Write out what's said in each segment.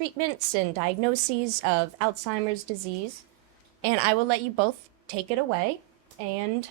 treatments and diagnoses of Alzheimer's disease. And I will let you both take it away. And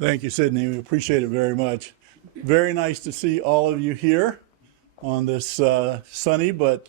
thank you, Sydney. We appreciate it very much. Very nice to see all of you here on this sunny but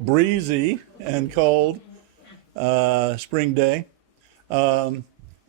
breezy and cold spring day. As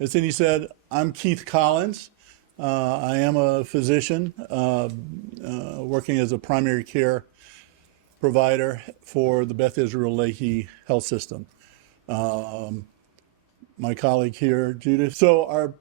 Sydney said, I'm Keith Collins. I am a physician working as a primary care provider for the Beth Israel Lahey Health System. My colleague here, Judith. So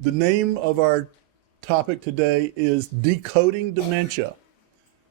the name of our topic today is Decoding Dementia,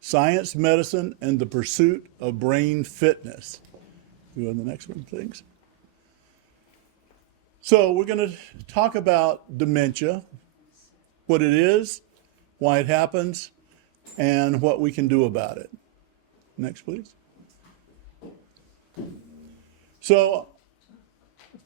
Science, Medicine, and the Pursuit of Brain Fitness. Go on the next one, please. So we're going to talk about dementia, what it is, why it happens, and what we can do about it. Next, please. So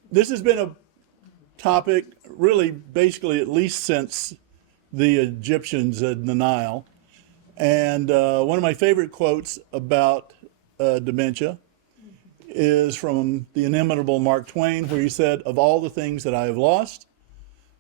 this has been a topic really basically at least since the Egyptians in the Nile. And one of my favorite quotes about dementia is from the inimitable Mark Twain, where he said, "Of all the things that I have lost,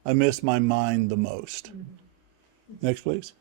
I miss my mind the most." Next, please.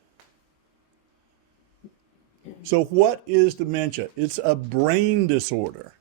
So what is dementia? It's a brain disorder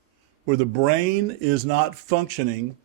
where the brain is not functioning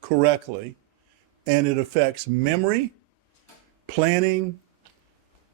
correctly, and it affects memory, planning,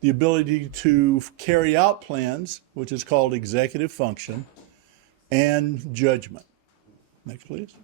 the ability to carry out plans, which is called executive function, and judgment. Next, please.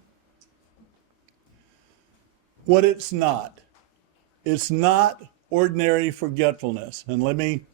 What it's not ordinary forgetfulness. And let me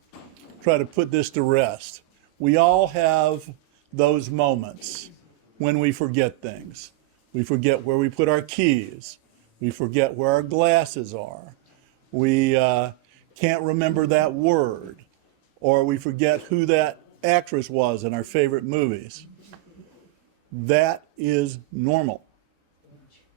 try to put this to rest. We all have those moments when we forget things. We forget where we put our keys. We forget where our glasses are. We can't remember that word. Or we forget who that actress was in our favorite movies. That is normal.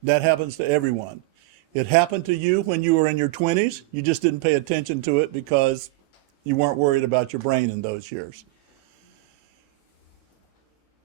That happens to everyone. It happened to you when you were in your 20s. You just didn't pay attention to it because you weren't worried about your brain in those years.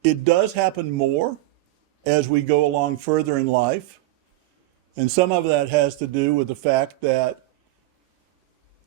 It does happen more as we go along further in life. And some of that has to do with the fact that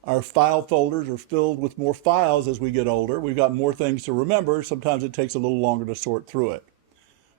our file folders are filled with more files as we get older. We've got more things to remember. Sometimes it takes a little longer to sort through it.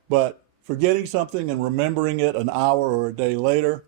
But forgetting something and remembering it an hour or a day later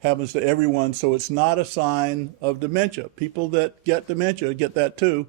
happens to everyone, so it's not a sign of dementia. People that get dementia get that too,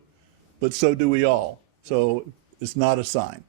but so do we all. So it's not a sign.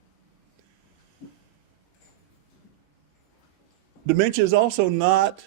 Dementia is also not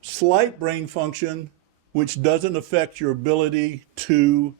slight brain function, which doesn't affect your ability to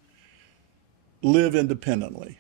live independently.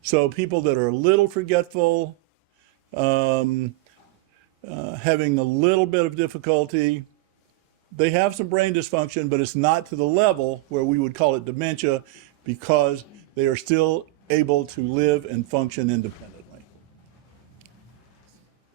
So people that are a little forgetful, having a little bit of difficulty, they have some brain dysfunction, but it's not to the level where we would call it dementia because they are still able to live and function independently.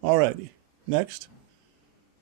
All righty, next.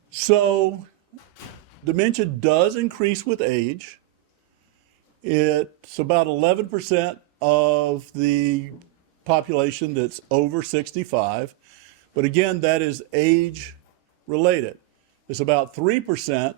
So dementia does increase with age. It's about 11% of the population that's over 65. But again, that is age related. It's about 3%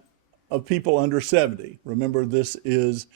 of people under 70. Remember, this is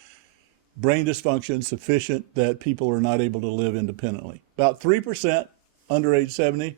brain dysfunction sufficient that people are not able to live independently. About 3% under age 70,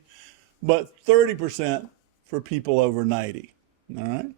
but 30% for people over 90. All right?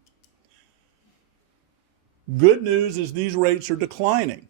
Good news is these rates are declining,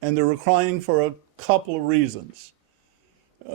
and they're declining for a couple of reasons.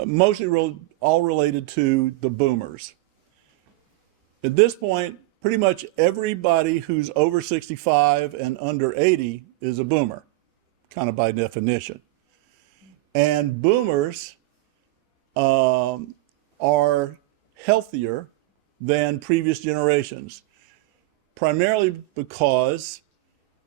Mostly all related to the boomers. At this point, pretty much everybody who's over 65 and under 80 is a boomer, kind of by definition. And boomers are healthier than previous generations, primarily because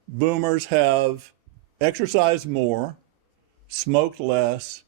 boomers have exercised more, smoked less,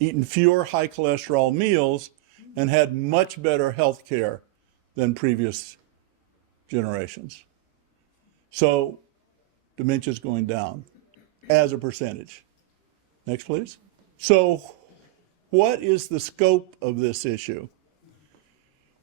eaten fewer high cholesterol meals, and had much better health care than previous generations. So dementia is going down as a percentage. Next, please. So what is the scope of this issue?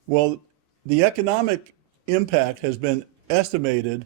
Well, the economic impact has been estimated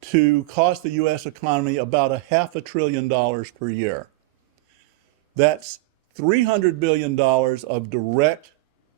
to cost the U.S. economy about $500 billion per year. That's $300 billion of direct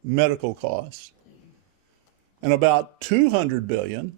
medical costs and about $200 billion,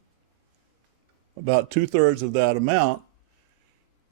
about two-thirds of that amount,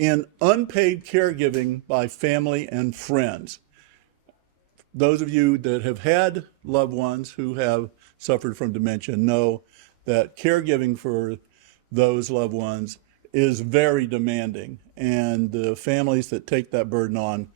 in unpaid caregiving by family and friends. Those of you that have had loved ones who have suffered from dementia know that caregiving for those loved ones is very demanding. And the families that take that burden on,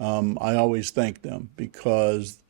I always thank them, because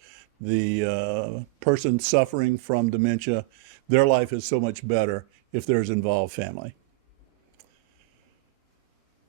the person suffering from dementia, their life is so much better if there's involved family.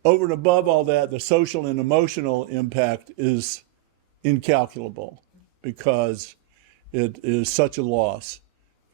Over and above all that, the social and emotional impact is incalculable, because it is such a loss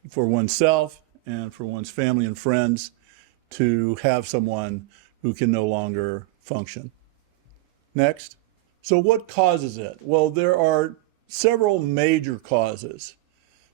for oneself and for one's family and friends to have someone who can no longer function. Next. So what causes it? Well, there are several major causes.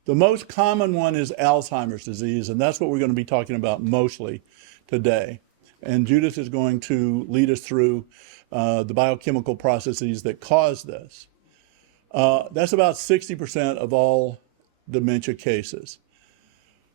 The most common one is Alzheimer's disease, and that's what we're going to be talking about mostly today. And Judith is going to lead us through the biochemical processes that cause this. That's about 60% of all dementia cases.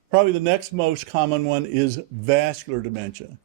Probably the next most common one is vascular dementia.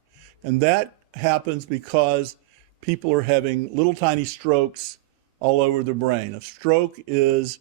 And that happens because people are having little tiny strokes all over the brain. A stroke is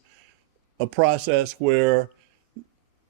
a process where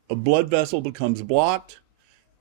a blood vessel becomes blocked,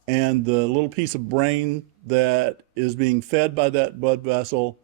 and the little piece of brain that is being fed by that blood vessel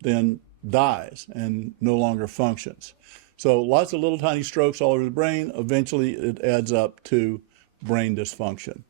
then dies and no longer functions. So lots of little tiny strokes all over the brain. Eventually it adds up to brain dysfunction.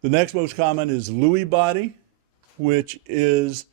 The next most common is Lewy body, which is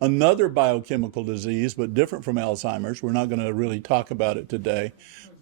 another biochemical disease, but different from Alzheimer's. We're not going to really talk about it today,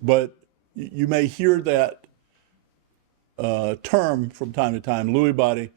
but you may hear that term from time to time, Lewy body.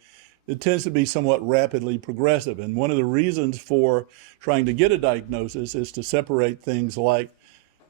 It tends to be somewhat rapidly progressive. And one of the reasons for trying to get a diagnosis is to separate things like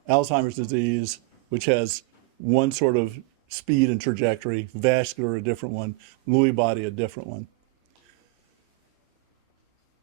Alzheimer's disease, which has one sort of speed and trajectory, vascular a different one, Lewy body a different one.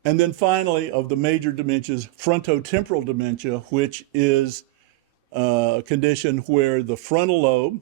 And then finally, of the major dementias, frontotemporal dementia, which is a condition where the frontal lobe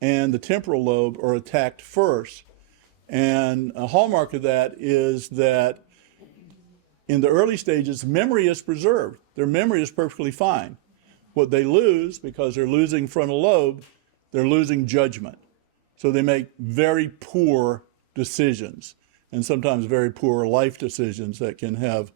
and the temporal lobe are attacked first. And a hallmark of that is that in the early stages, memory is preserved. Their memory is perfectly fine. What they lose, because they're losing frontal lobe, they're losing judgment. So they make very poor decisions, and sometimes very poor life decisions that can have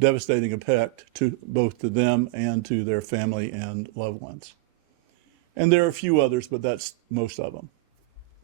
devastating effect to both to them and to their family and loved ones. And there are a few others, but that's most of them.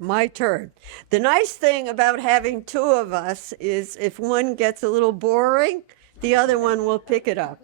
My turn. The nice thing about having two of us is if one gets a little boring, the other one will pick it up.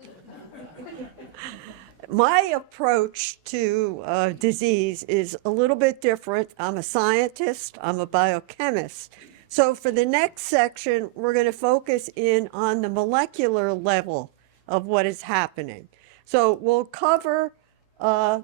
My approach to disease is a little bit different. I'm a scientist, I'm a biochemist. So for the next section, we're going to focus in on the molecular level of what is happening. So we'll cover the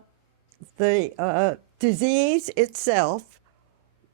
disease itself,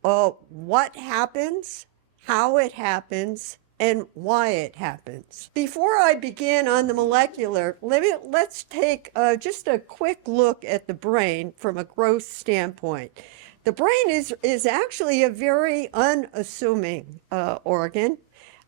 what happens, how it happens, and why it happens. Before I begin on the molecular, let's take just a quick look at the brain from a growth standpoint. The brain is actually a very unassuming organ.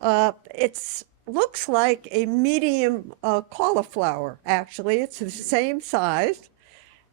It looks like a medium cauliflower, actually. It's the same size.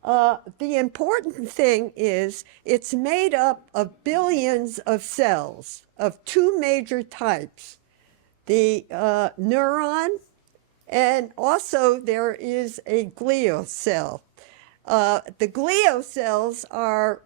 The important thing is it's made up of billions of cells of two major types, the neuron, and also there is a glial cell. The glial cells are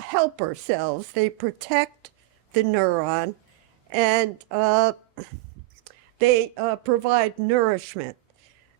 helper cells. They protect the neuron, and they provide nourishment.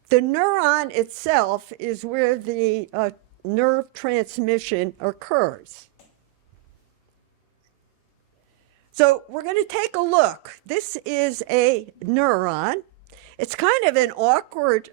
The neuron itself is where the nerve transmission occurs. So we're going to take a look. This is a neuron. It's kind of an awkward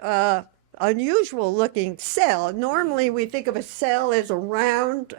unusual looking cell. Normally we think of a cell as a round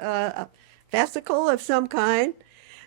vesicle of some kind.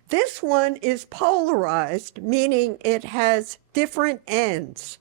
This one is polarized, meaning it has different ends.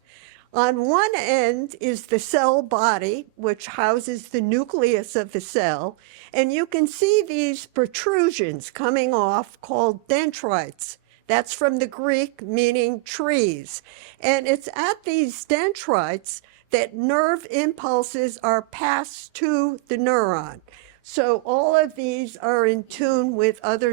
On one end is the cell body, which houses the nucleus of the cell, and you can see these protrusions coming off called dendrites. That's from the Greek meaning trees. And it's at these dendrites that nerve impulses are passed to the neuron. So all of these are in tune with other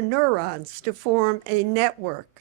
neurons to form a network.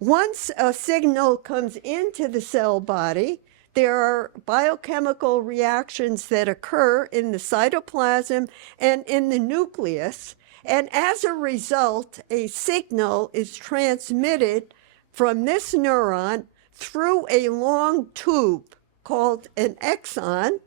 Once a signal comes into the cell body, there are biochemical reactions that occur in the cytoplasm and in the nucleus. And as a result, a signal is transmitted from this neuron through a long tube called an axon.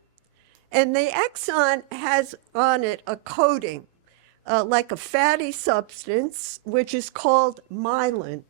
And the axon has on it a coating, like a fatty substance, which is called myelin.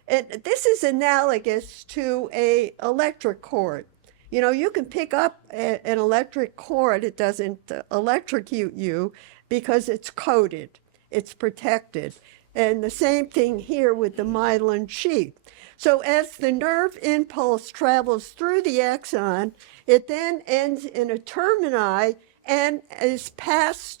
And this is analogous to an electric cord. You know, you can pick up an electric cord. It doesn't electrocute you because it's coated, it's protected. And the same thing here with the myelin sheath. So as the nerve impulse travels through the axon, it then ends in a termini and is passed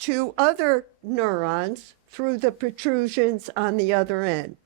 to other neurons through the protrusions on the other end.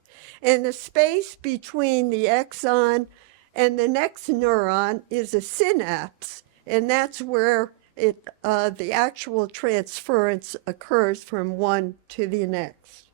And the space between the axon and the next neuron is a synapse, and that's where the actual transference occurs from one to the next.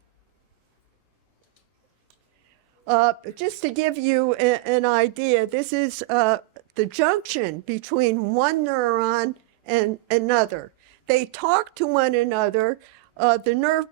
Just to give you an idea, this is the junction between one neuron and another. They talk to one another. The nerve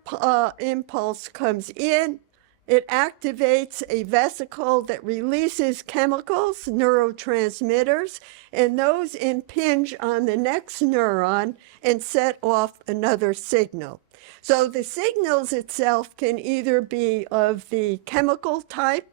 impulse comes in. It activates a vesicle that releases chemicals, neurotransmitters, and those impinge on the next neuron and set off another signal. So the signals itself can either be of the chemical type,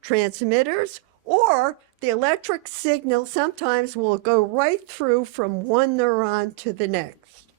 transmitters, or the electric signal sometimes will go right through from one neuron to the next.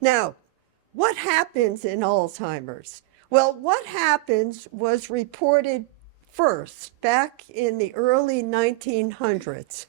Now, what happens in Alzheimer's? Well, what happens was reported first back in the early 1900s,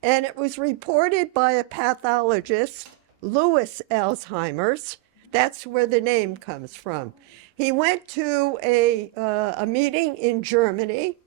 and it was reported by a pathologist, Louis Alzheimer's. That's where the name comes from. He went to a meeting in Germany,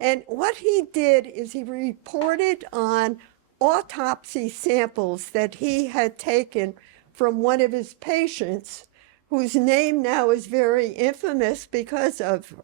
and what he did is he reported on autopsy samples that he had taken from one of his patients, whose name now is very infamous because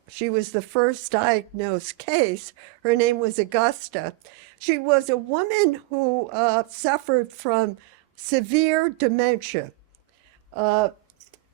she was the first diagnosed case. Her name was Augusta. She was a woman who suffered from severe dementia.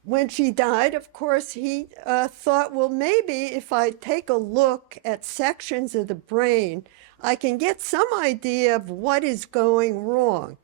When she died, of course, he thought, well, maybe if I take a look at sections of the brain, I can get some idea of what is going wrong.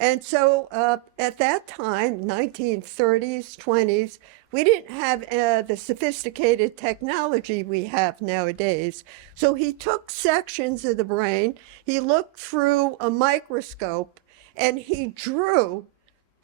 And so at that time, 1930s, 20s, we didn't have the sophisticated technology we have nowadays. So he took sections of the brain, he looked through a microscope, and he drew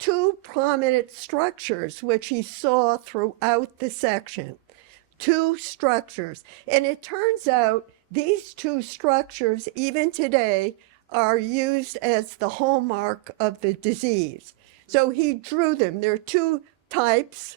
two prominent structures, which he saw throughout the section. Two structures. And it turns out these two structures, even today, are used as the hallmark of the disease. So he drew them. There are two types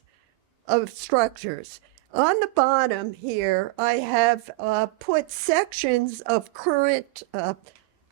of structures. On the bottom here, I have put sections of current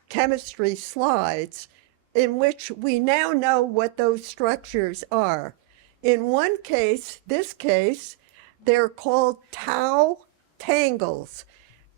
chemistry slides in which we now know what those structures are. In one case, this case, they're called tau tangles.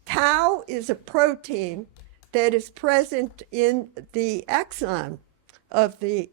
Tau is a protein that is present in the axon of the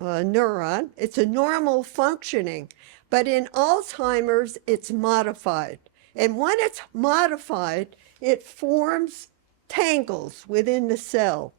neuron. It's a normal functioning, but in Alzheimer's, it's modified. And when it's modified, it forms tangles within the cell.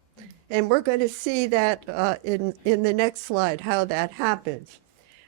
And we're going to see that in the next slide, how that happens.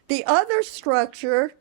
The other structure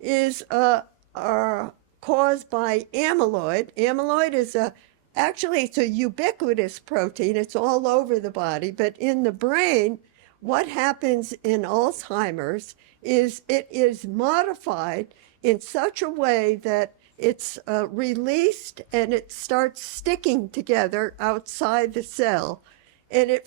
is caused by amyloid. Amyloid is a Actually, it's a ubiquitous protein. It's all over the body. But in the brain, what happens in Alzheimer's is it is modified in such a way that it's released and it starts sticking together outside the cell. And it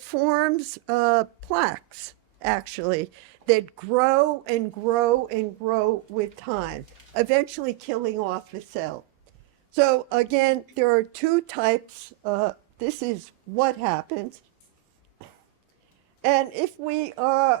forms plaques, actually, that grow and grow and grow with time, eventually killing off the cell. So again, there are two types. This is what happens. And if we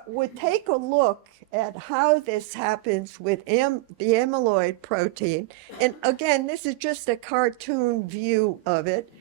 would take a look at how this happens with the amyloid protein, and again, this is just a cartoon view of it.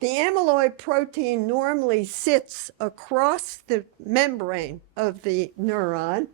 The amyloid protein normally sits across the membrane of the neuron.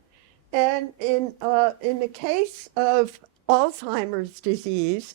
And in the case of Alzheimer's disease,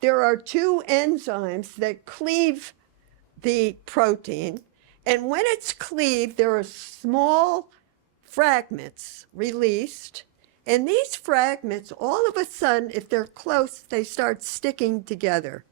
there are two enzymes that cleave the protein. And when it's cleaved, there are small fragments released. And these fragments, all of a sudden, if they're close, they start sticking together.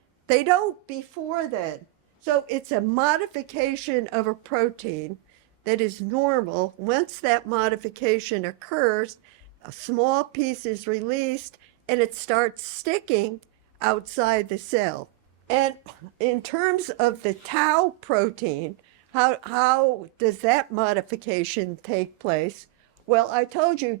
They don't before then. So it's a modification of a protein that is normal. Once that modification occurs, a small piece is released and it starts sticking outside the cell. And in terms of the tau protein, how does that modification take place? Well, I told you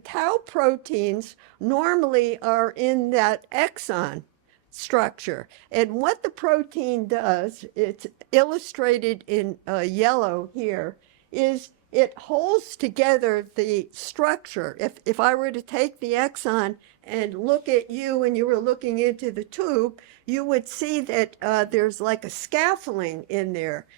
tau proteins normally are in that exon structure. And what the protein does, it's illustrated in yellow here, is it holds together the structure. If I were to take the exon and look at you and you were looking into the tube, you would see that there's like a scaffolding in there,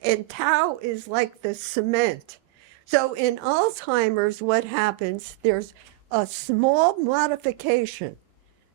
and tau is like the cement. So in Alzheimer's, what happens, there's a small modification.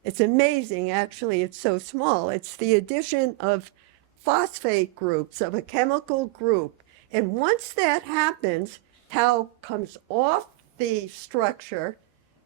It's amazing, actually, it's so small. It's the addition of phosphate groups of a chemical group. And once that happens, tau comes off the structure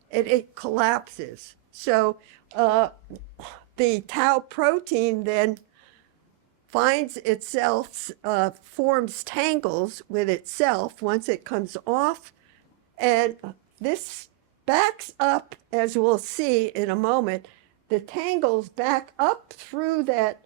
and it collapses. So the tau protein then finds itself, forms tangles with itself once it comes off. And this backs up, as we'll see in a moment, the tangles back up through that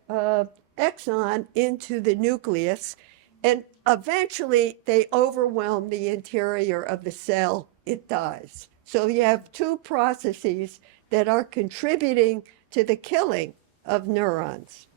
exon into the nucleus, and eventually they overwhelm the interior of the cell. It dies. So you have two processes that are contributing to the killing of neurons.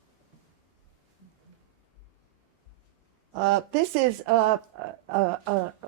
This is a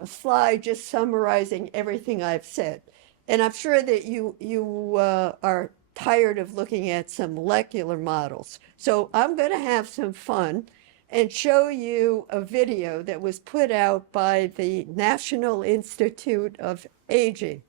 slide just summarizing everything I've said. And I'm sure that you are tired of looking at some molecular models. So I'm going to have some fun and show you a video that was put out by the National Institute of Aging.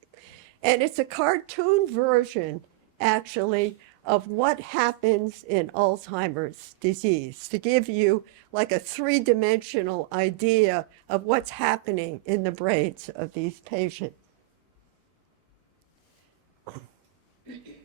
And it's a cartoon version, actually, of what happens in Alzheimer's disease, to give you like a three-dimensional idea of what's happening in the brains of these patients.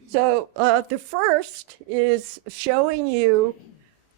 So the first is showing you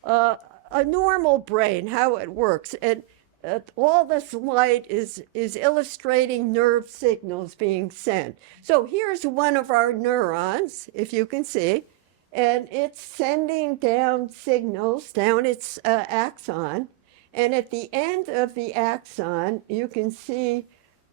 a normal brain, how it works. And all this light is illustrating nerve signals being sent. So here's one of our neurons, if you can see, and it's sending down signals down its axon. And at the end of the axon, you can see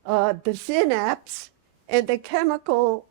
the synapse and the chemical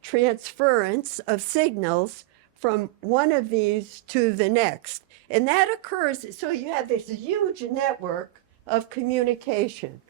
transference of signals from one of these to the next. And that occurs, so you have this huge network of communication.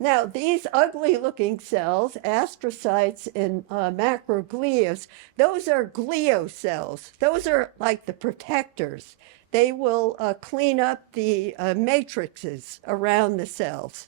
Now, these ugly-looking cells, astrocytes and macroglias, those are glial cells. Those are like the protectors. They will clean up the matrices around the cells.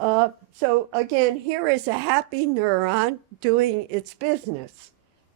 So again, here is a happy neuron doing its business.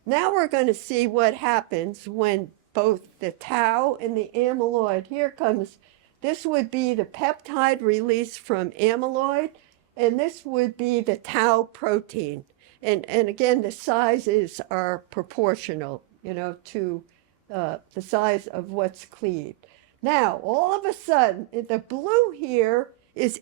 Now we're going to see what happens when both the tau and the amyloid, here comes, this would be the peptide release from amyloid, and this would be the tau protein. And again, the sizes are proportional, to the size of what's cleaved. Now, all of a sudden, the blue here is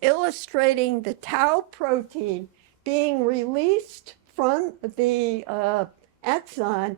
illustrating the tau protein being released from the axon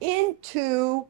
into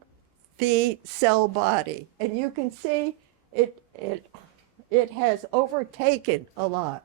the cell body. And you can see it has overtaken a lot.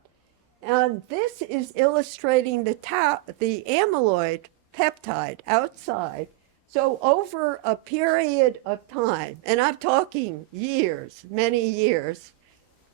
And this is illustrating the amyloid peptide outside. So over a period of time, and I'm talking years, many years,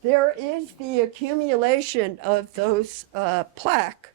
there is the accumulation of those plaque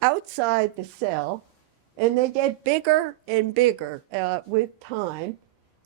outside the cell, and they get bigger and bigger with time.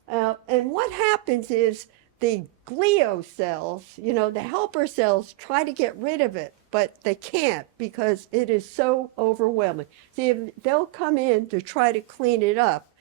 And what happens is the glial cells, the helper cells, try to get rid of it, but they can't because it is so overwhelming. See, they'll come in to try to clean it up,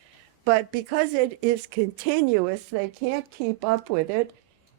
but because it is continuous, they can't keep up with it.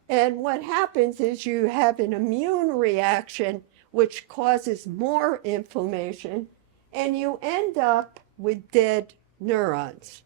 And what happens is you have an immune reaction which causes more inflammation, and you end up with dead neurons.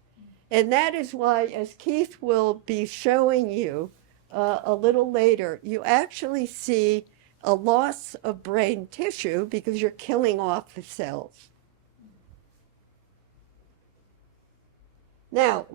And that is why, as Keith will be showing you a little later, you actually see a loss of brain tissue because you're killing off the cells. Now,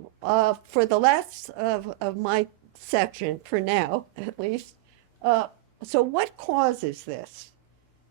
for the last of my section, for now at least, so what causes this?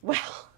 Well,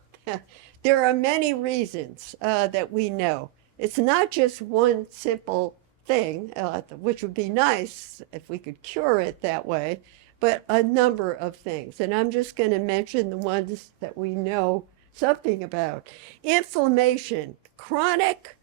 there are many reasons that we know. It's not just one simple thing, which would be nice if we could cure it that way, but a number of things. And I'm just going to mention the ones that we know something about. Inflammation, chronic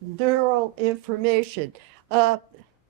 neural inflammation.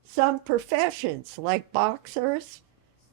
Some professions like boxers,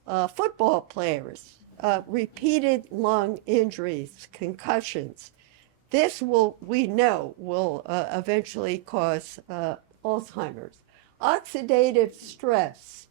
football players, repeated lung injuries, concussions. This we know will eventually cause Alzheimer's. Oxidative stress,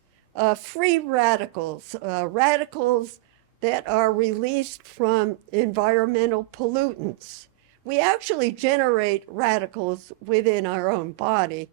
free radicals, radicals that are released from environmental pollutants. We actually generate radicals within our own body,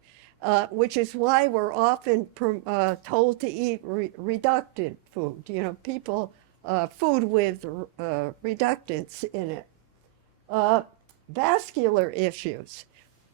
which is why we're often told to eat reductant food. People, food with reductants in it. Vascular issues.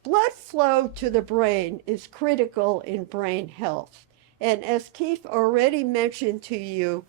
Blood flow to the brain is critical in brain health. And as Keith already mentioned to you,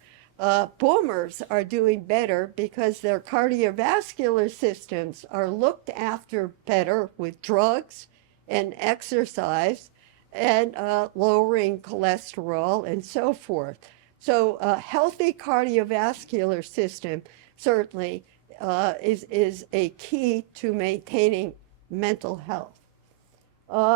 boomers are doing better because their cardiovascular systems are looked after better with drugs and exercise and lowering cholesterol and so forth. So a healthy cardiovascular system certainly is a key to maintaining mental health.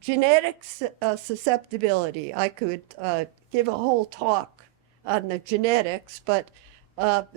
Genetic susceptibility. I could give a whole talk on the genetics, but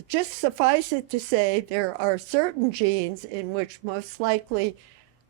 just suffice it to say there are certain genes in which most likely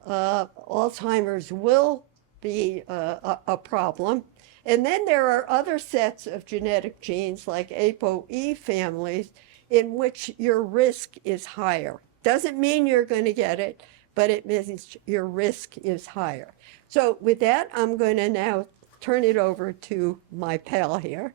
Alzheimer's will be a problem. And then there are other sets of genetic genes like ApoE families in which your risk is higher. Doesn't mean you're going to get it, but it means your risk is higher. So with that, I'm going to now turn it over to my pal here.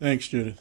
Thanks, Judith.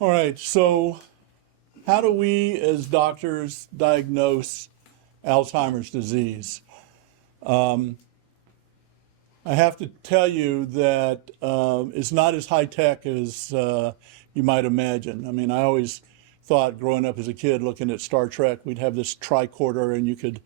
All right, so how do we as doctors diagnose Alzheimer's disease? I have to tell you that it's not as high-tech as you might imagine. I mean, I always thought growing up as a kid looking at Star Trek, we'd have this tricorder and you could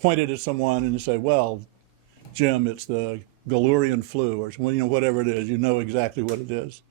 point it at someone and say, well, Jim, it's the Galurian flu or whatever it is. You know exactly what it is.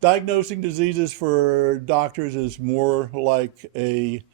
Diagnosing diseases for doctors is more like a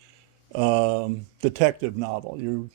detective novel. You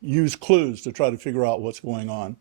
use clues to try to figure out what's going on.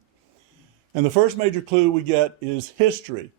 And the first major clue we get is history.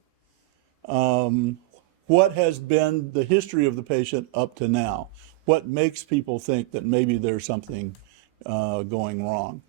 What has been the history of the patient up to now? What makes people think that maybe there's something going wrong?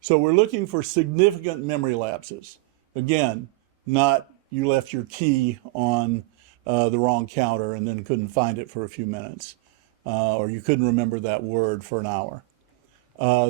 So we're looking for significant memory lapses. Again, not you left your key on the wrong counter and then couldn't find it for a few minutes, or you couldn't remember that word for an hour.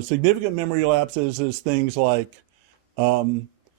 Significant memory lapses is things like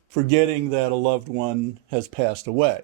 forgetting that a loved one has passed away,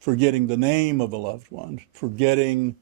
forgetting the name of a loved one, forgetting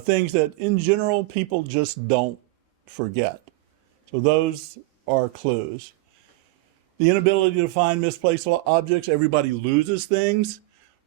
things that in general people just don't forget. So those are clues. The inability to find misplaced objects, everybody loses things,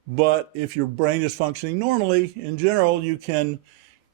but if your brain is functioning normally, in general, you can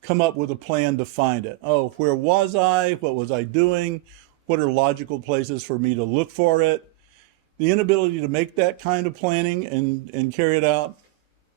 come up with a plan to find it. Oh, where was I? What was I doing? What are logical places for me to look for it? The inability to make that kind of planning and carry it out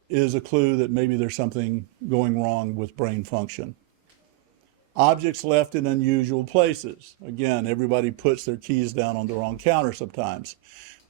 is a clue that maybe there's something going wrong with brain function. Objects left in unusual places. Again, everybody puts their keys down on the wrong counter sometimes.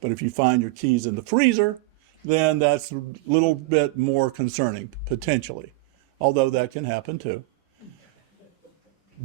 But if you find your keys in the freezer, then that's a little bit more concerning, potentially. Although that can happen too.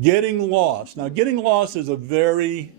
Getting lost. Now, getting lost is a very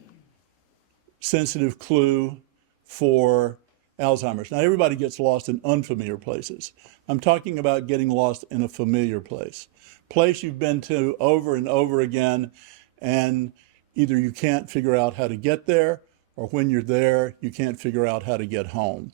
sensitive clue for Alzheimer's. Now, everybody gets lost in unfamiliar places. I'm talking about getting lost in a familiar place you've been to over and over again, and either you can't figure out how to get there, or when you're there, you can't figure out how to get home.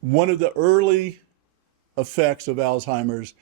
One of the early effects of Alzheimer's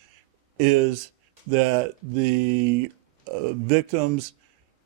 is that the victims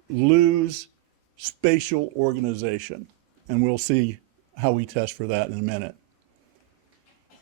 lose spatial organization, and we'll see how we test for that in a minute.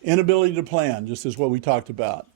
Inability to plan, just as what we talked about.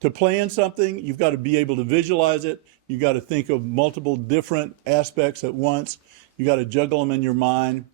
To plan something, you've got to be able to visualize it. You've got to think of multiple different aspects at once. You've got to juggle them in your mind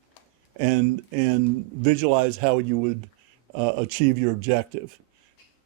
and visualize how you would achieve your objective.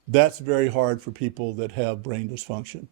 That's very hard for people that have brain dysfunction.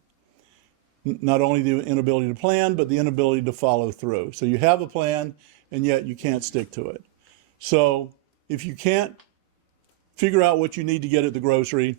Not only the inability to plan, but the inability to follow through. So you have a plan, and yet you can't stick to it. So if you can't figure out what you need to get at the grocery,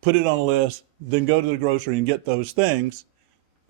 put it on a list, then go to the grocery and get those things,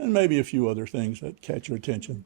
and maybe a few other things that catch your attention.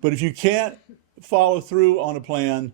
But if you can't follow through on a plan,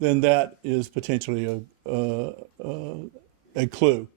then that is potentially a clue.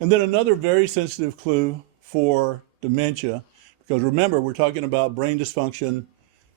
And then another very sensitive clue for dementia, because remember, we're talking about brain dysfunction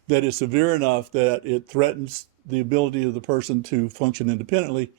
that is severe enough that it threatens the ability of the person to function independently,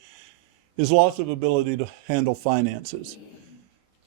is loss of ability to handle finances.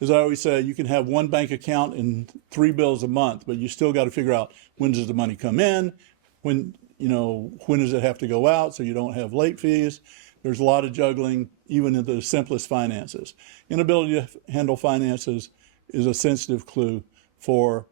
As I always say, you can have one bank account and 3 bills a month, but you still got to figure out, when does the money come in? When does it have to go out so you don't have late fees? There's a lot of juggling, even in the simplest finances. Inability to handle finances is a sensitive clue for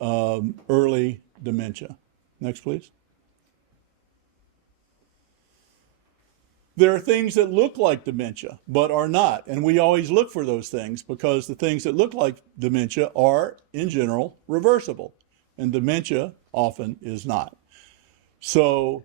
early dementia. Next, please. There are things that look like dementia, but are not. And we always look for those things because the things that look like dementia are, in general, reversible. And dementia often is not. So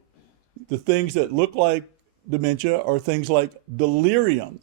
the things that look like dementia are things like delirium.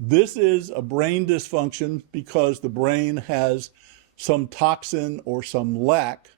This is a brain dysfunction because the brain has some toxin or some lack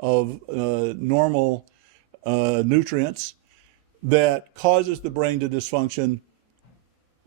of normal nutrients that causes the brain to dysfunction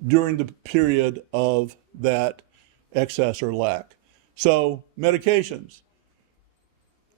during the period of that excess or lack. So medications.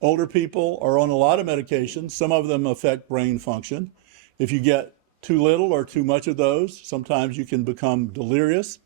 Older people are on a lot of medications. Some of them affect brain function. If you get too little or too much of those, sometimes you can become delirious,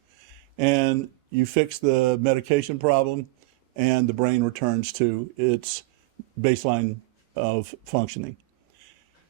and you fix the medication problem and the brain returns to its baseline of functioning.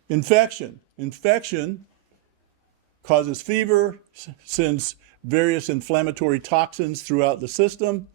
Infection. Infection causes fever, sends various inflammatory toxins throughout the system.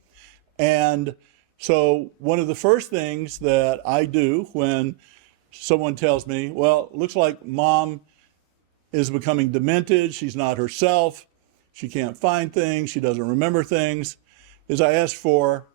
And so one of the first things that I do when someone tells me, well, it looks like mom is becoming demented, she's not herself, she can't find things, she doesn't remember things, is I ask for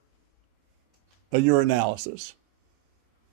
a urinalysis,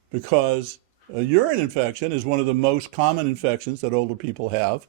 because a urine infection is one of the most common infections that older people have.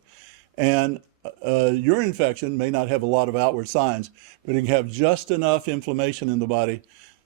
And a urine infection may not have a lot of outward signs, but it can have just enough inflammation in the body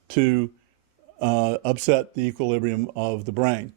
to upset the equilibrium of the brain.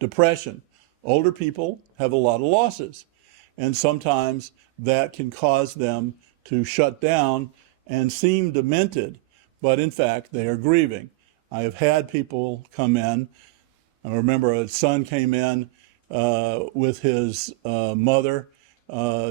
Depression. Older people have a lot of losses, and sometimes that can cause them to shut down and seem demented, but in fact they are grieving. I have had people come in. I remember a son came in with his mother.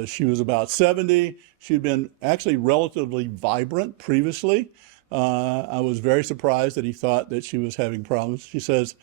She was about 70. She'd been actually relatively vibrant previously. I was very surprised that he thought that she was having problems. She says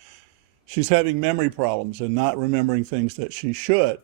she's having memory problems and not remembering things that she should.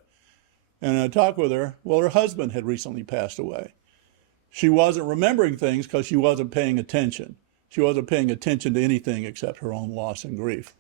And I talked with her. Well, her husband had recently passed away. She wasn't remembering things because she wasn't paying attention. She wasn't paying attention to anything except her own loss and grief.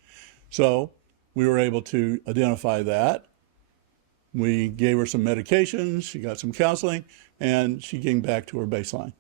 So we were able to identify that. We gave her some medications, she got some counseling, and she came back to her baseline.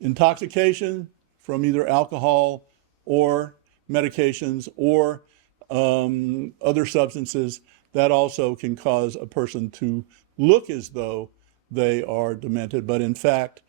Intoxication from either alcohol or medications or other substances, that also can cause a person to look as though they are demented, but in fact,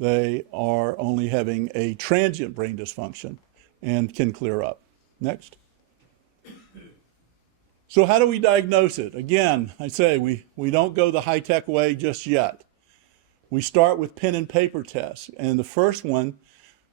they are only having a transient brain dysfunction and can clear up. Next. So how do we diagnose it? Again, I say we don't go the high-tech way just yet. We start with pen and paper tests. And the first one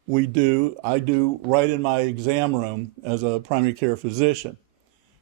I do right in my exam room as a primary care physician.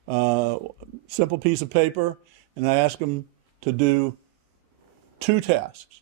Simple piece of paper, and I ask them to do 2 tasks.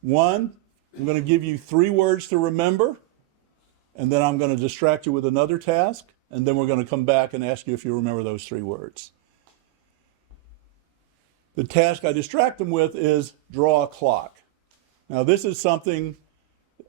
One, I'm going to give you 3 words to remember, and then I'm going to distract you with another task, and then we're going to come back and ask you if you remember those 3 words. The task I distract them with is draw a clock. Now this is something,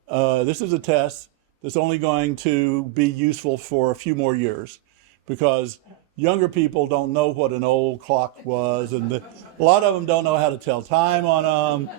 this is a test that's only going to be useful for a few more years because younger people don't know what an old clock was, and a lot of them don't know how to tell time on them.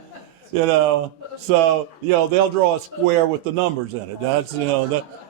So they'll draw a square with the numbers in it. That's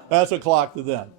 that's a clock to them.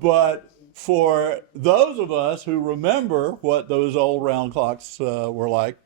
But for those of us who remember what those old round clocks were like,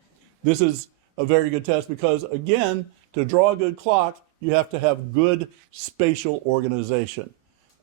this is a very good test because, again, to draw a good clock, you have to have good spatial organization.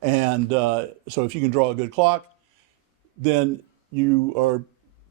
And so if you can draw a good clock, then you are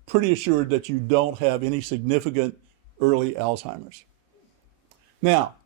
pretty assured that you don't have any significant early Alzheimer's. Now,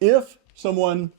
if someone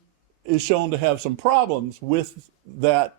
is shown to have some problems with that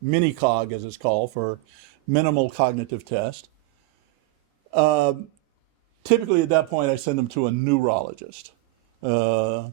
mini-cog, as it's called, for minimal cognitive test, typically at that point I send them to a neurologist who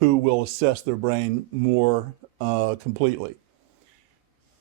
will assess their brain more completely.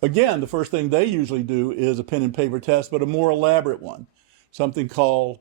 Again, the first thing they usually do is a pen and paper test, but a more elaborate one, something called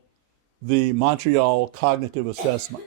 the Montreal Cognitive Assessment,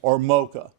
or MoCA.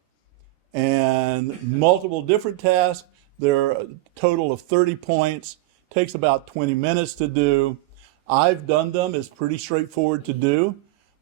And multiple different tasks. There are a total of 30 points. Takes about 20 minutes to do. I've done them. It's pretty straightforward to do,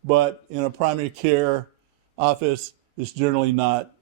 but in a primary care office, it's generally not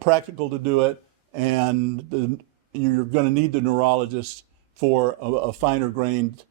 practical to do it, and you're going to need the neurologist for a finer grained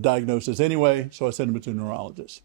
diagnosis anyway, so I send them to a neurologist.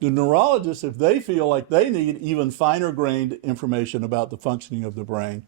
The neurologist, if they feel like they need even finer grained information about the functioning of the brain,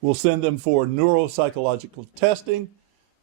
will send them for neuropsychological testing.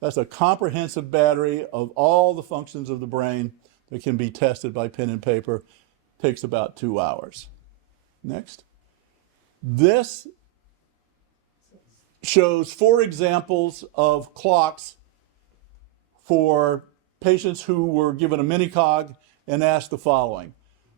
That's a comprehensive battery of all the functions of the brain that can be tested by pen and paper. Takes about 2 hours. Next. This shows 4 examples of clocks for patients who were given a mini-cog and asked the following.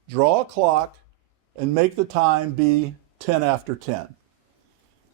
Draw a clock and make the time be 10 after 10.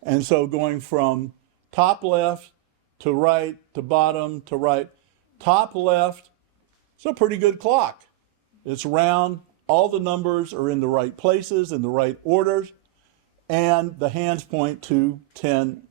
And so going from top left to right to bottom to right, top left, it's a pretty good clock. It's round, all the numbers are in the right places, in the right orders, and the hands point to 10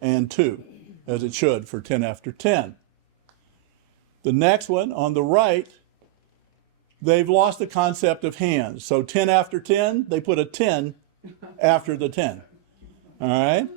and 2, as it should for 10 after 10. The next one on the right, they've lost the concept of hands. So 10 after 10, they put a 10 after the 10. All right?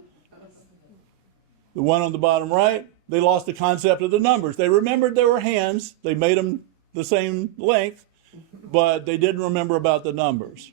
The one on the bottom right, they lost the concept of the numbers. They remembered there were hands. They made them the same length, but they didn't remember about the numbers.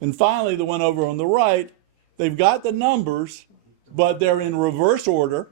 And finally, the one over on the right, they've got the numbers, but they're in reverse order.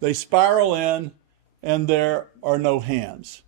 They spiral in, and there are no hands.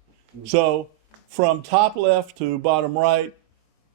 So from top left to bottom right,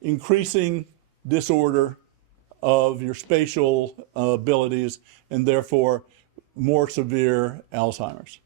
increasing disorder of your spatial abilities, and therefore more severe Alzheimer's.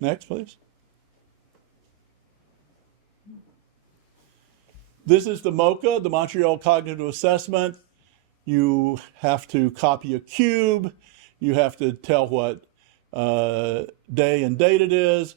Next, please. This is the MoCA, the Montreal Cognitive Assessment. You have to copy a cube. You have to tell what day and date it is,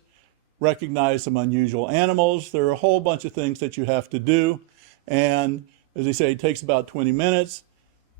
recognize some unusual animals. There are a whole bunch of things that you have to do. And as they say, it takes about 20 minutes,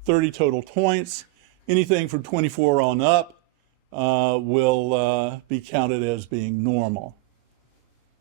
30 total points. Anything from 24 on up will be counted as being normal.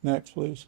Next, please.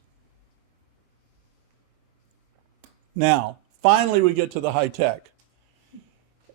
Now, finally, we get to the high tech.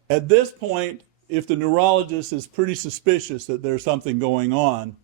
At this point, if the neurologist is pretty suspicious that there's something going on,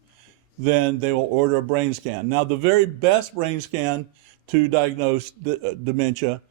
then they will order a brain scan. Now, the very best brain scan to diagnose dementia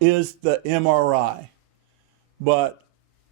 is the MRI. But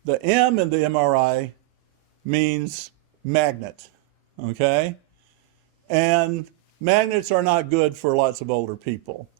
the M in the MRI means magnet, okay? And magnets are not good for lots of older people.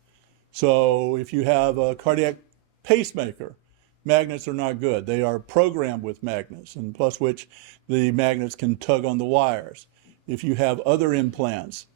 So if you have a cardiac pacemaker, magnets are not good. They are programmed with magnets, and plus which the magnets can tug on the wires. If you have other implants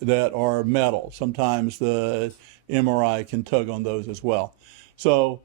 that are metal, sometimes the MRI can tug on those as well. So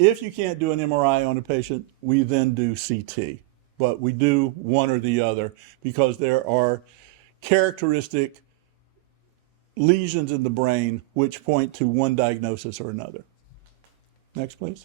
if you can't do an MRI on a patient, we then do CT. But we do one or the other because there are characteristic lesions in the brain which point to one diagnosis or another. Next, please.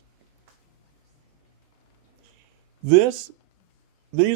These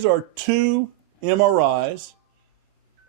are two MRIs.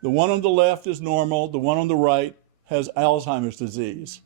The one on the left is normal. The one on the right has Alzheimer's disease.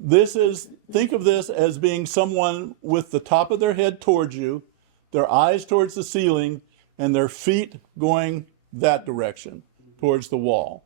Think of this as being someone with the top of their head towards you, their eyes towards the ceiling, and their feet going that direction, towards the wall.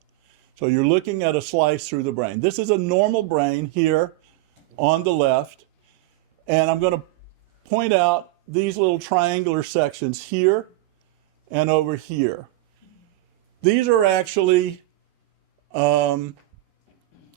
So you're looking at a slice through the brain. This is a normal brain here on the left, and I'm going to point out these little triangular sections here and over here. These are actually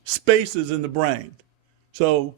spaces in the brain. So,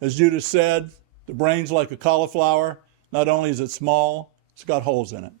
as Judith said, the brain's like a cauliflower. Not only is it small, it's got holes in it.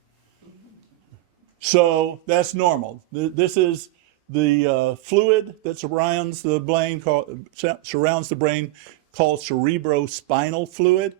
So that's normal. This is the fluid that surrounds the brain, called cerebrospinal fluid.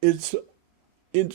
It's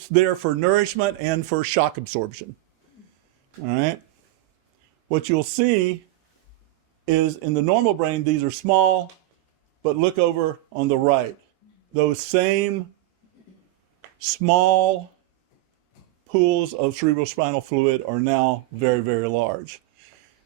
there for nourishment and for shock absorption. All right. What you'll see is in the normal brain, these are small, but look over on the right. Those same small pools of cerebrospinal fluid are now very, very large.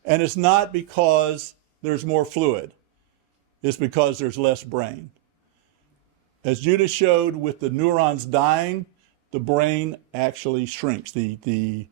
And it's not because there's more fluid. It's because there's less brain. As Judith showed with the neurons dying, the brain actually shrinks. The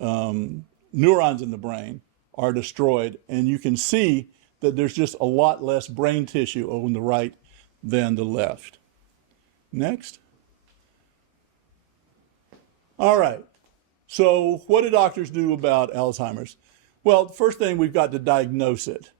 neurons in the brain are destroyed, and you can see that there's just a lot less brain tissue on the right than the left. Next. All right. So what do doctors do about Alzheimer's? Well, the first thing, we've got to diagnose it.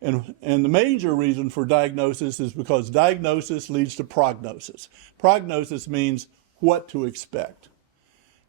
And the major reason for diagnosis is because diagnosis leads to prognosis. Prognosis means what to expect.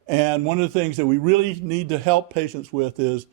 And one of the things that we really need to help patients with is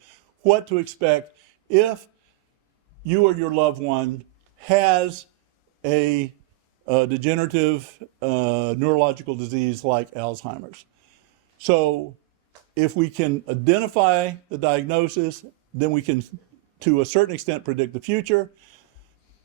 what to expect if you or your loved one has a degenerative neurological disease like Alzheimer's. So if we can identify the diagnosis, then we can, to a certain extent, predict the future.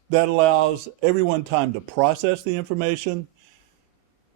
That allows everyone time to process the information,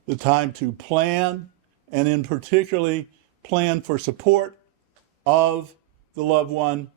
the time to plan, and in particularly plan for support of the loved one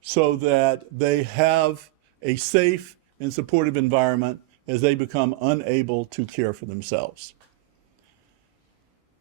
so that they have a safe and supportive environment as they become unable to care for themselves.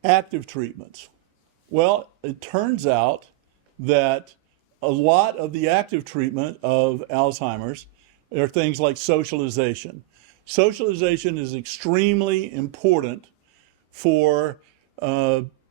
Active treatments. Well, it turns out that a lot of the active treatment of Alzheimer's are things like socialization. Socialization is extremely important for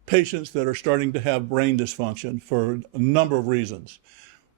patients that are starting to have brain dysfunction for a number of reasons.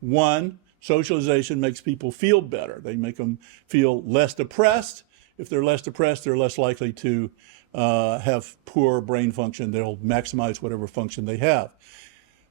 One, socialization makes people feel better. They make them feel less depressed. if they're less depressed, they're less likely to have poor brain function. They'll maximize whatever function they have.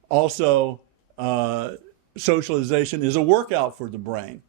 Also, socialization is a workout for the brain.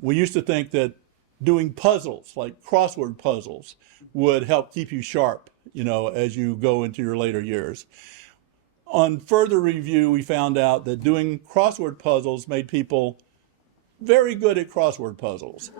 We used to think that doing puzzles, like crossword puzzles, would help keep you sharp, as you go into your later years. On further review, we found out that doing crossword puzzles made people very good at crossword puzzles.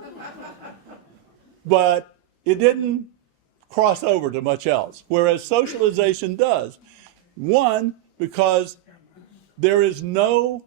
But it didn't cross over to much else, whereas socialization does. One, because there is no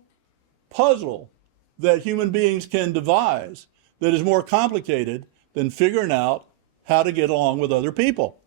puzzle that human beings can devise that is more complicated than figuring out how to get along with other people.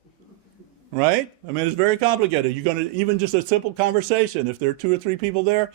Right? I mean, it's very complicated. You're going to, even just a simple conversation, if there are 2 or 3 people there,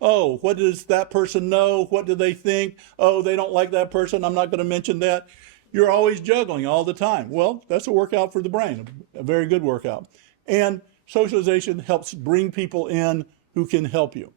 oh, what does that person know? What do they think? Oh, they don't like that person. I'm not going to mention that. You're always juggling all the time. Well, that's a workout for the brain, a very good workout. And socialization helps bring people in who can help you.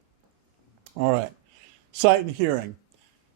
All right. Sight and hearing.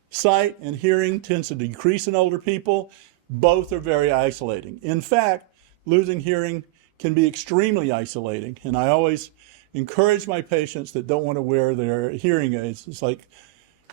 Sight and hearing tends to decrease in older people. Both are very isolating. In fact, losing hearing can be extremely isolating. And I always encourage my patients that don't want to wear their hearing aids. It's like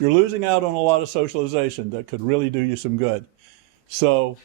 you're losing out on a lot of socialization that could really do you some good. So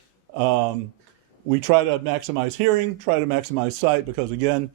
we try to maximize hearing, try to maximize sight, because again,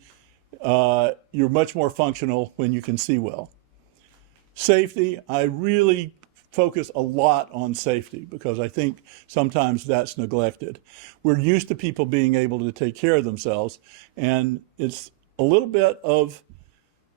you're much more functional when you can see well. Safety, I really focus a lot on safety because I think sometimes that's neglected. We're used to people being able to take care of themselves, and it's a little bit of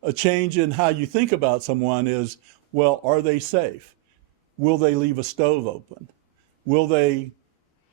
a change in how you think about someone is, well, are they safe? Will they leave a stove open? Will they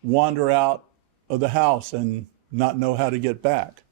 wander out of the house and not know how to get back?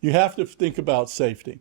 You have to think about safety.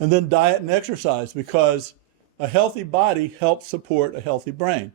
And then diet and exercise, because a healthy body helps support a healthy brain.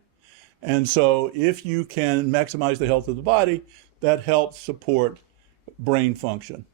And so if you can maximize the health of the body, that helps support brain function.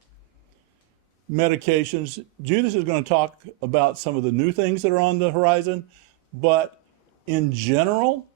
Medications, Judith is going to talk about some of the new things that are on the horizon, but in general,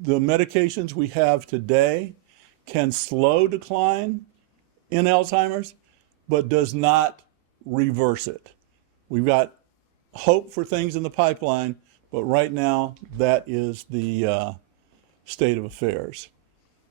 the medications we have today can slow decline in Alzheimer's, but does not reverse it. We've got hope for things in the pipeline, but right now that is the state of affairs.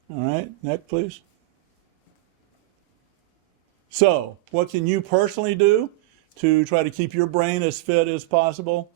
All right, next please. So what can you personally do to try to keep your brain as fit as possible?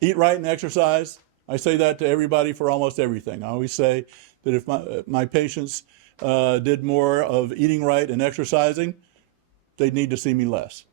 Eat right and exercise. I say that to everybody for almost everything. I always say that if my patients did more of eating right and exercising, they'd need to see me less.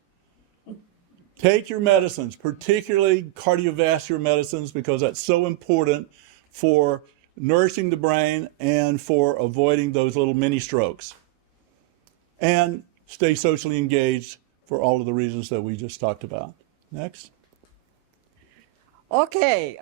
Take your medicines, particularly cardiovascular medicines, because that's so important for nourishing the brain and for avoiding those little mini strokes. And stay socially engaged for all of the reasons that we just talked about. Next. Okay,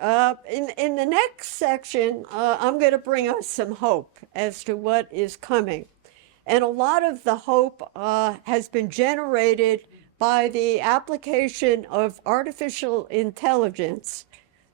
in the next section, I'm going to bring us some hope as to what is coming. And a lot of the hope has been generated by the application of artificial intelligence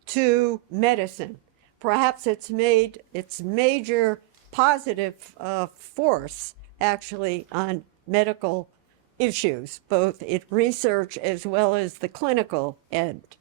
to medicine. Perhaps it's made its major positive force, actually, on medical issues, both in research as well as the clinical end.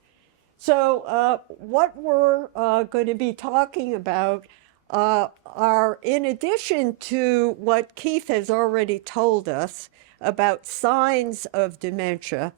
So what we're going to be talking about are, in addition to what Keith has already told us about signs of dementia,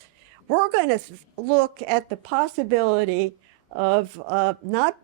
we're going to look at the possibility of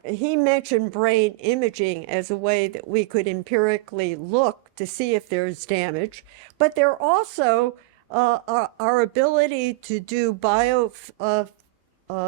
he mentioned brain imaging as a way that we could empirically look to see if there's damage, but there also our ability to do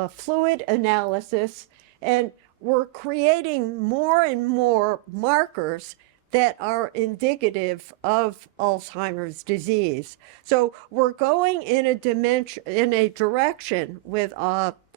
fluid analysis, and we're creating more and more markers that are indicative of Alzheimer's disease. So we're going in a direction with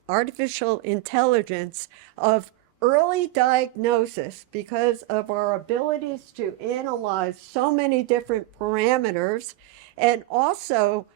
artificial intelligence of early diagnosis because of our abilities to analyze so many different parameters, and also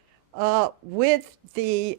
with the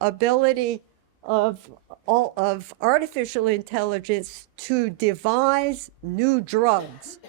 ability of artificial intelligence to devise new drugs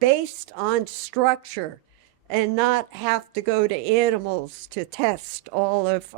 based on structure and not have to go to animals to test all of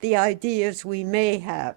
the ideas we may have.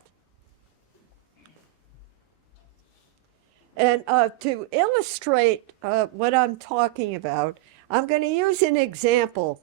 And to illustrate what I'm talking about, I'm going to use an example.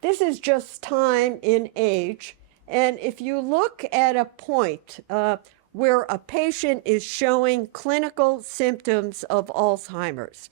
This is just time in age. And if you look at a point where a patient is showing clinical symptoms of Alzheimer's,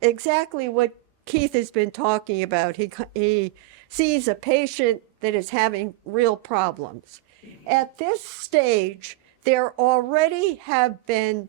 exactly what Keith has been talking about, he sees a patient that is having real problems. At this stage, there already have been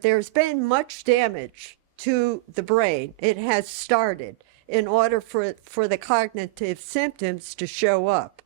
there's been much damage to the brain. It has started in order for the cognitive symptoms to show up.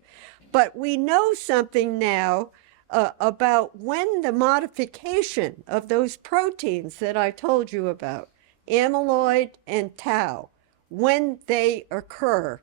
But we know something now about when the modification of those proteins that I told you about, amyloid and tau, when they occur.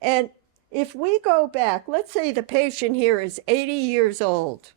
And if we go back, let's say the patient here is 80 years old.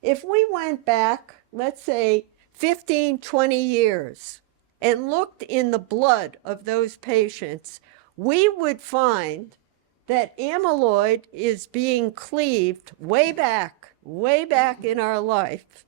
If we went back, let's say 15, 20 years, and looked in the blood of those patients, we would find that amyloid is being cleaved way back in our life.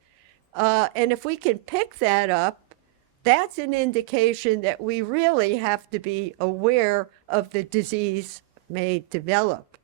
And if we can pick that up, that's an indication that we really have to be aware of the disease may develop.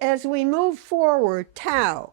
As we move forward, tau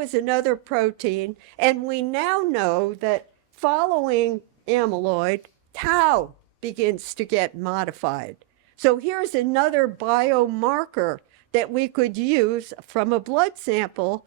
is another protein, and we now know that following amyloid, tau begins to get modified. So here's another biomarker that we could use from a blood sample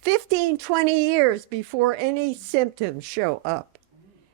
15, 20 years before any symptoms show up.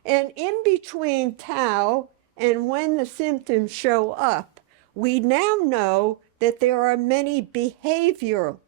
And in between tau and when the symptoms show up, we now know that there are many behavioral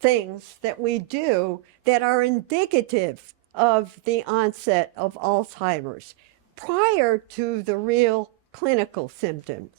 things that we do that are indicative of the onset of Alzheimer's prior to the real clinical symptoms.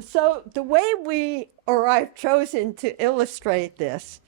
So the way I've chosen to illustrate this,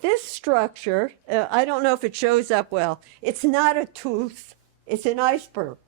this structure, I don't know if it shows up well, it's not a tooth, it's an iceberg.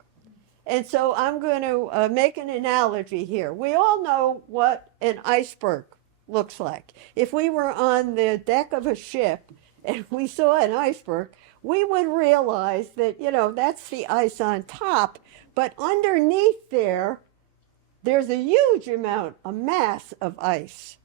And so I'm going to make an analogy here. We all know what an iceberg looks like. If we were on the deck of a ship and we saw an iceberg, we would realize that, that's the ice on top, but underneath there's a huge amount, a mass of ice.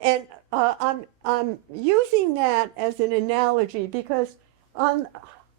And I'm using that as an analogy because on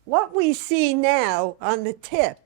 what we see now on the tip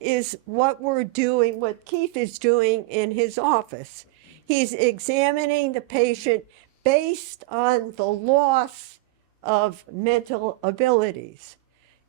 is what we're doing, what Keith is doing in his office. He's examining the patient based on the loss of mental abilities.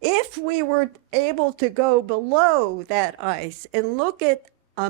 If we were able to go below that ice and look at a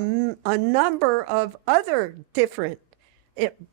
number of other different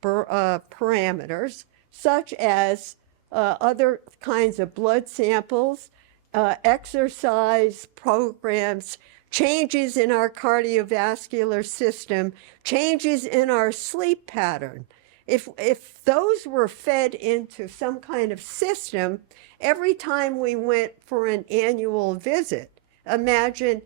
parameters, such as other kinds of blood samples, exercise programs, changes in our cardiovascular system, changes in our sleep pattern. If those were fed into some kind of system, every time we went for an annual visit, imagine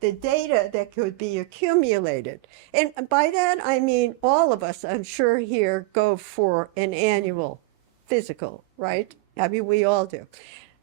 the data that could be accumulated. And by that, I mean all of us, I'm sure here, go for an annual physical, right? I mean, we all do.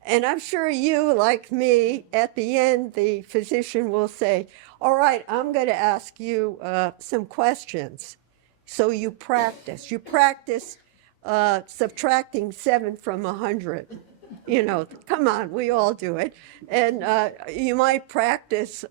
And I'm sure you, like me, at the end, the physician will say, all right, I'm going to ask you some questions. So you practice. You practice subtracting 7 from 100. Come on, we all do it. And you might practice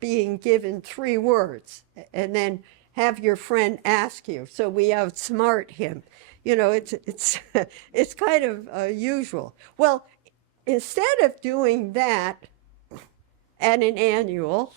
being given 3 words and then have your friend ask you. So we outsmart him. It's kind of usual. Well, instead of doing that at an annual,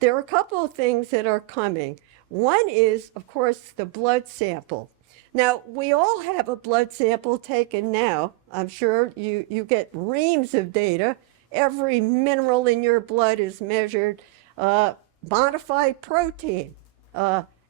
there are a couple of things that are coming. One is, of course, the blood sample. Now, we all have a blood sample taken now. I'm sure you get reams of data. Every mineral in your blood is measured. Modified protein,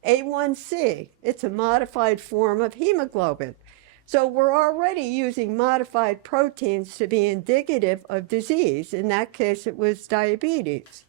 A1C, it's a modified form of hemoglobin. So we're already using modified proteins to be indicative of disease. In that case, it was diabetes.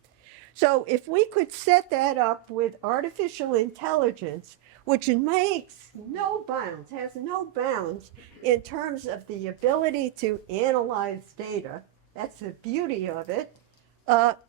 So if we could set that up with artificial intelligence, which makes no bounds, has no bounds in terms of the ability to analyze data, that's the beauty of it,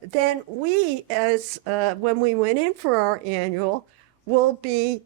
then we, as when we went in for our annual, will be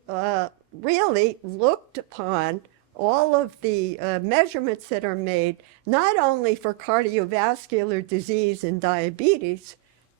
really looked upon all of the measurements that are made, not only for cardiovascular disease and diabetes,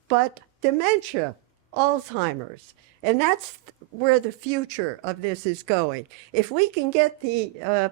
but dementia, Alzheimer's. And that's where the future of this is going. If we can get the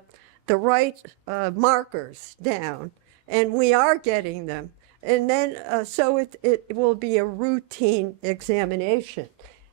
right markers down, and we are getting them, and then so it will be a routine examination.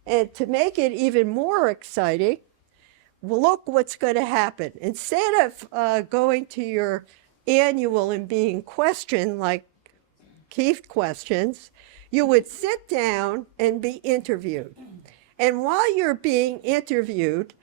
And to make it even more exciting, well, look what's going to happen. Instead of going to your annual and being questioned like Keith questions, you would sit down and be interviewed. And while you're being interviewed,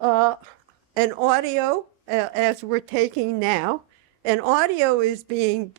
an audio, as we're taking now, an audio is being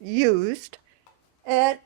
used, and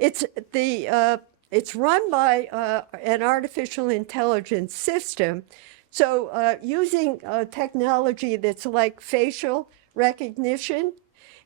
it's run by an artificial intelligence system. So using technology that's like facial recognition,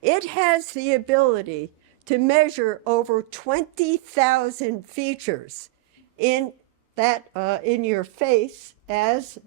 it has the ability to measure over 20,000 features in your face as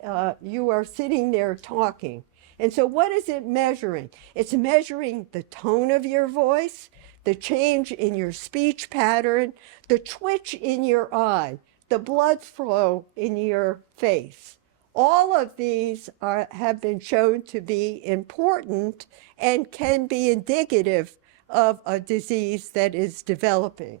you are sitting there talking. And so what is it measuring? It's measuring the tone of your voice, the change in your speech pattern, the twitch in your eye, the blood flow in your face. All of these have been shown to be important and can be indicative of a disease that is developing.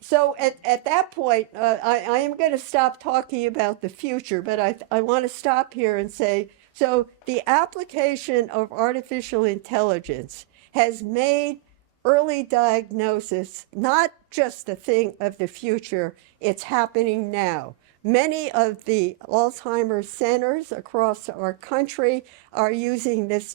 So at that point, I am going to stop talking about the future, but I want to stop here and say, so the application of artificial intelligence has made early diagnosis not just a thing of the future, it's happening now. Many of the Alzheimer's centers across our country are using this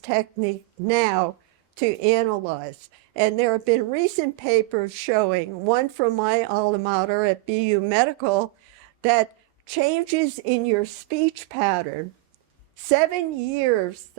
technique now to analyze. And there have been recent papers showing, one from my alma mater at BU Medical, that changes in your speech pattern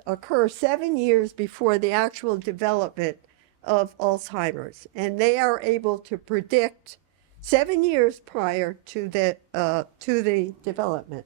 occur 7 years before the actual development of Alzheimer's. And they are able to predict 7 years prior to the development.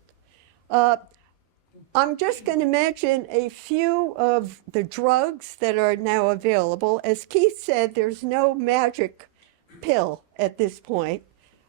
I'm just going to mention a few of the drugs that are now available. As Keith said, there's no magic pill at this point.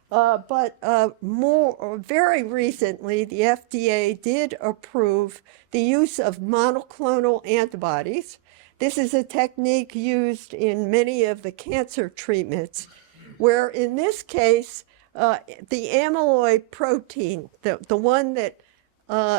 But very recently, the FDA did approve the use of monoclonal antibodies. This is a technique used in many of the cancer treatments, where in this case, the amyloid protein, the one that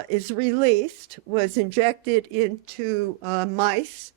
is released, was injected into mice,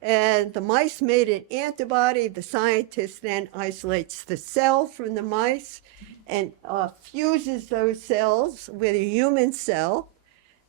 and the mice made an antibody. The scientist then isolates the cell from the mice and fuses those cells with a human cell.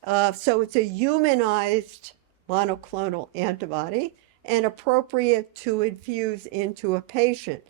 So it's a humanized monoclonal antibody and appropriate to infuse into a patient.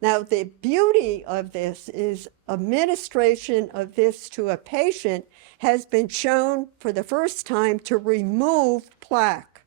Now, the beauty of this is administration of this to a patient has been shown for the first time to remove plaque.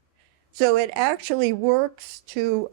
So it actually works to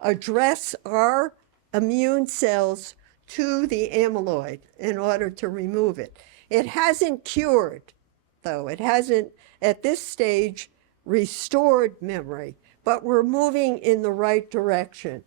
address our immune cells to the amyloid in order to remove it. It hasn't cured, though. It hasn't, at this stage, restored memory, but we're moving in the right direction.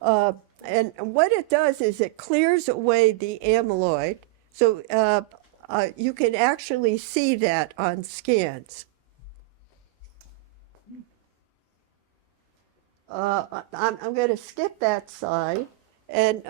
And what it does is it clears away the amyloid, so you can actually see that on scans. I'm going to skip that slide and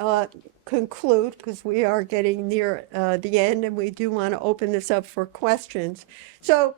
conclude, because we are getting near the end and we do want to open this up for questions. So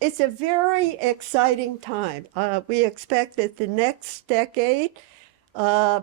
it's a very exciting time. We expect that the next decade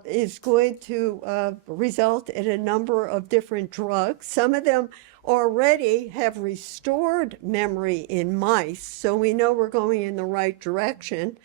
is going to result in a number of different drugs. Some of them already have restored memory in mice, so we know we're going in the right direction.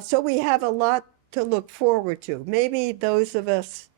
So we have a lot to look forward to. Maybe those of us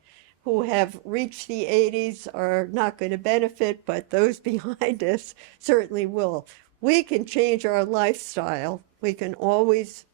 who have reached the 80s are not going to benefit, but those behind us certainly will. We can change our lifestyle. We can always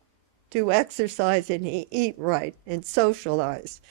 do exercise and eat right and socialize.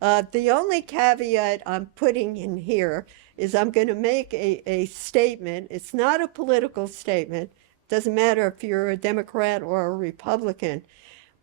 The only caveat I'm putting in here is I'm going to make a statement. It's not a political statement. It doesn't matter if you're a Democrat or a Republican.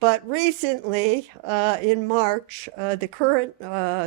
But recently, in March, the current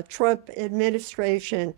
Trump administration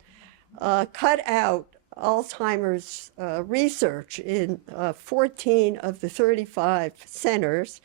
cut out Alzheimer's research in 14 of the 35 centers,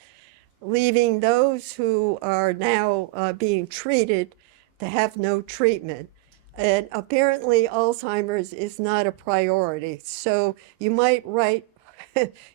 leaving those who are now being treated to have no treatment. And apparently Alzheimer's is not a priority. So you might write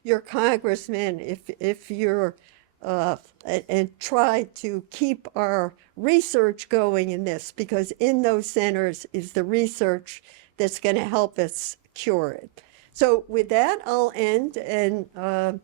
your congressman if you're and try to keep our research going in this, because in those centers is the research that's going to help us cure it. So with that, I'll end, and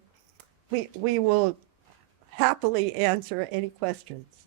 we will happily answer any questions.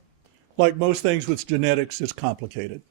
Like most things with genetics, it's complicated.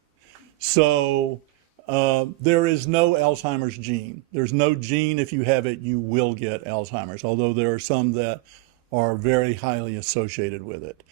So there is no Alzheimer's gene. There's no gene, if you have it, you will get Alzheimer's, although there are some that are very highly associated with it.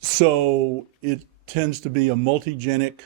So it tends to be a multigenic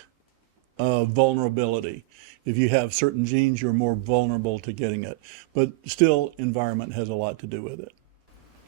vulnerability. If you have certain genes, you're more vulnerable to getting it. But still, environment has a lot to do with it.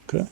Okay?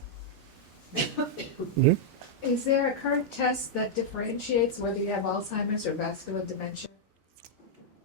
Mm-hmm. Is there a current test that differentiates whether you have Alzheimer's or vascular dementia?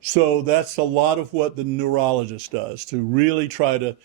So that's a lot of what the neurologist does, to really try to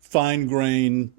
fine-grain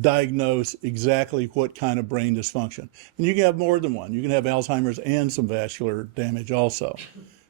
diagnose exactly what kind of brain dysfunction. And you can have more than one. You can have Alzheimer's and some vascular damage also.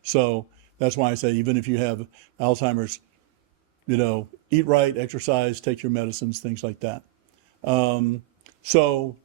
So that's why I say even if you have Alzheimer's, eat right, exercise, take your medicines, things like that. So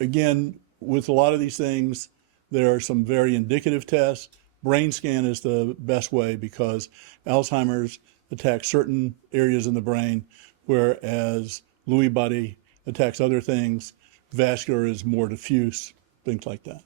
again, with a lot of these things, there are some very indicative tests. Brain scan is the best way because Alzheimer's attacks certain areas in the brain, whereas Lewy body attacks other things. Vascular is more diffuse, things like that.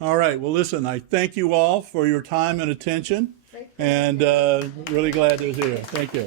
All right, well, listen, I thank you all for your time and attention, and really glad to was here. Thank you.